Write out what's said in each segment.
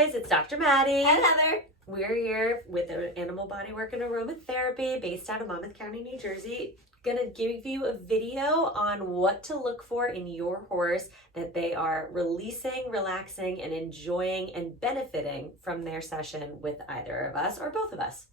guys, it's Dr. Maddie. And Heather. We're here with an animal bodywork and aromatherapy based out of Monmouth County, New Jersey. Gonna give you a video on what to look for in your horse that they are releasing, relaxing, and enjoying and benefiting from their session with either of us or both of us.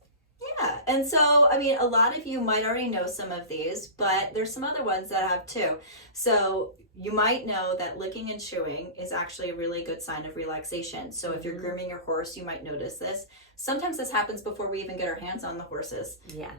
Yeah, and so, I mean, a lot of you might already know some of these, but there's some other ones that have too. So you might know that licking and chewing is actually a really good sign of relaxation. So if you're grooming your horse, you might notice this. Sometimes this happens before we even get our hands on the horses. Yeah.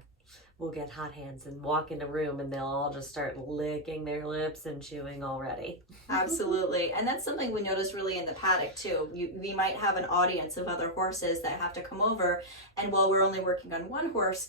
We'll get hot hands and walk in a room and they'll all just start licking their lips and chewing already. Absolutely. And that's something we notice really in the paddock too. We might have an audience of other horses that have to come over, and while we're only working on one horse,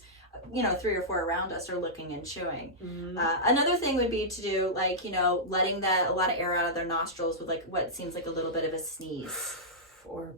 3 or 4 around us are licking and chewing. Another thing would be to do letting a lot of air out of their nostrils with like what seems like a little bit of a sneeze. Or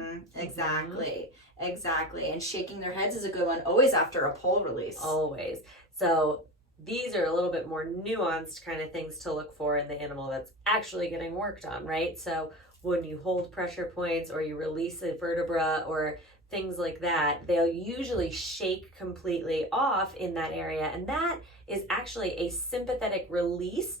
Exactly. And shaking their heads is a good one, always after a pole release. Always. So these are a little bit more nuanced kind of things to look for in the animal that's actually getting worked on, right? So when you hold pressure points or you release a vertebra or things like that, they'll usually shake completely off in that area. And that is actually a sympathetic release.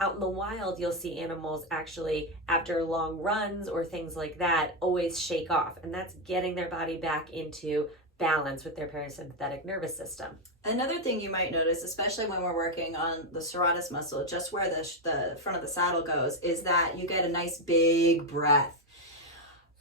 Out in the wild, you'll see animals actually, after long runs or things like that, always shake off. And that's getting their body back into balance with their parasympathetic nervous system. Another thing you might notice, especially when we're working on the serratus muscle, just where the front of the saddle goes, is that you get a nice big breath.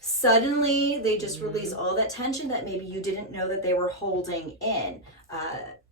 Suddenly, they just release all that tension that maybe you didn't know that they were holding in.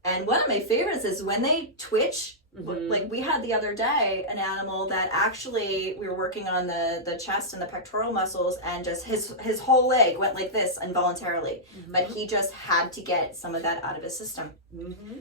And one of my favorites is when they twitch. Like we had the other day an animal that actually we were working on the chest and the pectoral muscles, and just his whole leg went like this involuntarily, but he just had to get some of that out of his system.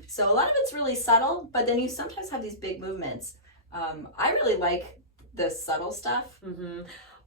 So a lot of it's really subtle, but then you sometimes have these big movements. I really like the subtle stuff.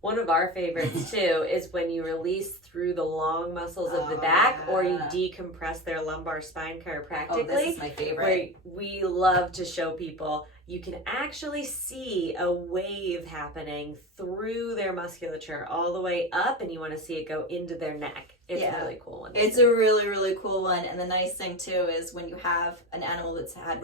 One of our favorites too is when you release through the long muscles of the back, or you decompress their lumbar spine chiropractically. Oh, this is my favorite. Where we love to show people you can actually see a wave happening through their musculature all the way up, and you want to see it go into their neck. It's a really cool one. It's a really, really cool one. And the nice thing too is when you have an animal that's had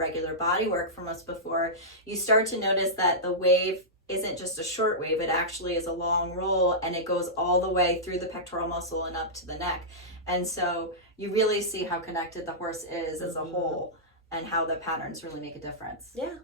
regular body work from us before, you start to notice that the wave isn't just a short wave, it actually is a long roll, and it goes all the way through the pectoral muscle and up to the neck. And so you really see how connected the horse is as a whole, and how the patterns really make a difference. Yeah.